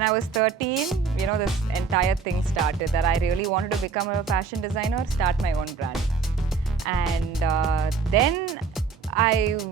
when I was 13, this entire thing started that I really wanted to become a fashion designer, start my own brand. And then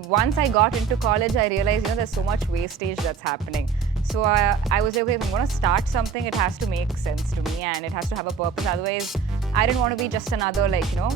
once I got into college, I realized, there's so much wastage that's happening. So I was like, okay, if I'm going to start something, it has to make sense to me and it has to have a purpose. Otherwise, I didn't want to be just another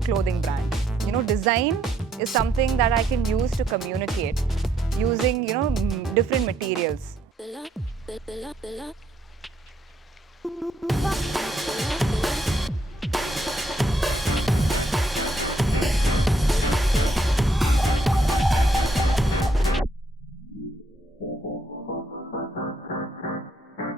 clothing brand. Design is something that I can use to communicate using, different materials.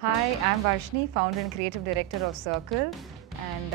Hi, I'm Varshne, founder and creative director of CRCLE. And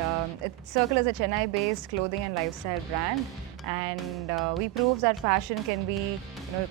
CRCLE is a Chennai-based clothing and lifestyle brand. And we prove that fashion can be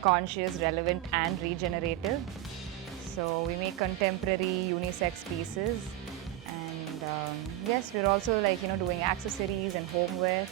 conscious, relevant and regenerative. So we make contemporary unisex pieces. And yes, we're also doing accessories and homeware.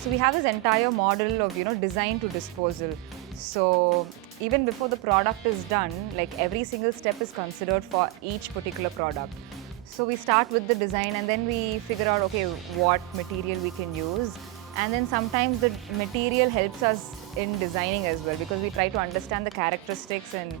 So we have this entire model of design to disposal. So even before the product is done, every single step is considered for each particular product. So we start with the design and then we figure out, okay, what material we can use. And then sometimes the material helps us in designing as well, because we try to understand the characteristics and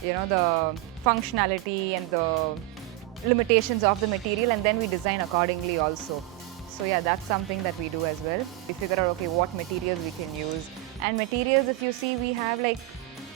the functionality and the limitations of the material, and then we design accordingly also. So yeah, that's something that we do as well. We figure out, okay, what materials we can use. And materials, if you see, we have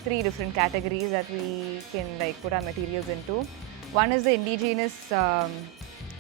3 different categories that we can put our materials into. One is the indigenous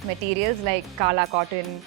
materials like kala cotton,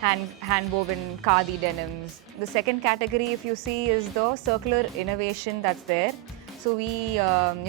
hand-woven khadi denims. The second category, if you see, is the circular innovation that's there. So we,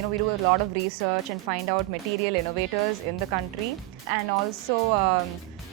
we do a lot of research and find out material innovators in the country. And also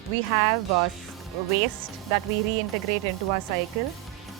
we have waste that we reintegrate into our cycle.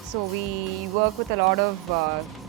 So we work with a lot of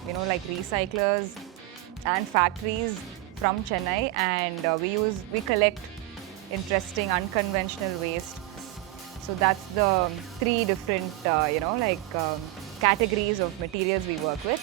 recyclers and factories from Chennai, and we collect interesting unconventional waste. So that's the 3 different categories of materials we work with.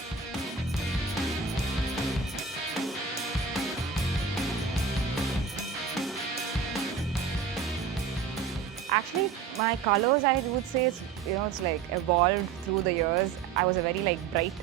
Actually, my colors, I would say, it's evolved through the years. I was a very bright,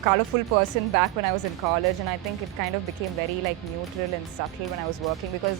colorful person back when I was in college, and I think it kind of became very neutral and subtle when I was working, because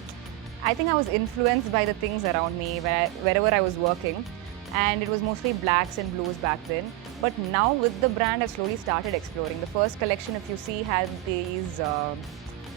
I think I was influenced by the things around me wherever I was working, and it was mostly blacks and blues back then. But now with the brand, I've slowly started exploring. The first collection, if you see, had these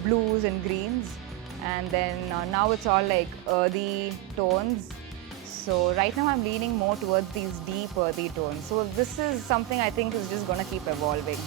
blues and greens. And then now it's all earthy tones. So right now I'm leaning more towards these deep earthy tones. So this is something I think is just going to keep evolving.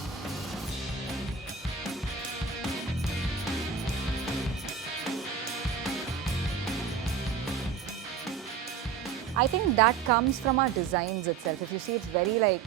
I think that comes from our designs itself. If you see, it's very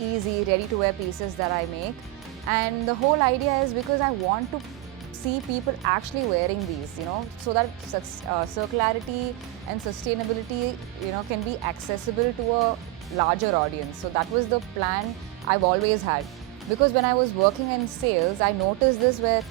easy, ready-to-wear pieces that I make. And the whole idea is because I want to see people actually wearing these, so that circularity and sustainability, can be accessible to a larger audience. So that was the plan I've always had. Because when I was working in sales, I noticed this where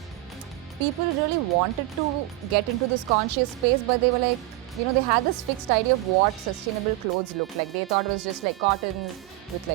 people really wanted to get into this conscious space, but they were they had this fixed idea of what sustainable clothes look like. They thought it was just cottons with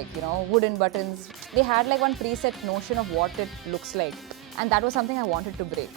wooden buttons. They had one preset notion of what it looks like. And that was something I wanted to break.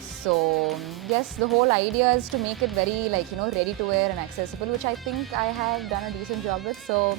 So yes, the whole idea is to make it very ready to wear and accessible, which I think I have done a decent job with. So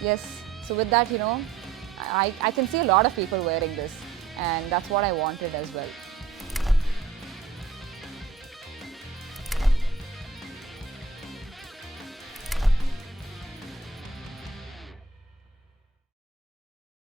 yes, so with that, I can see a lot of people wearing this, and that's what I wanted as well.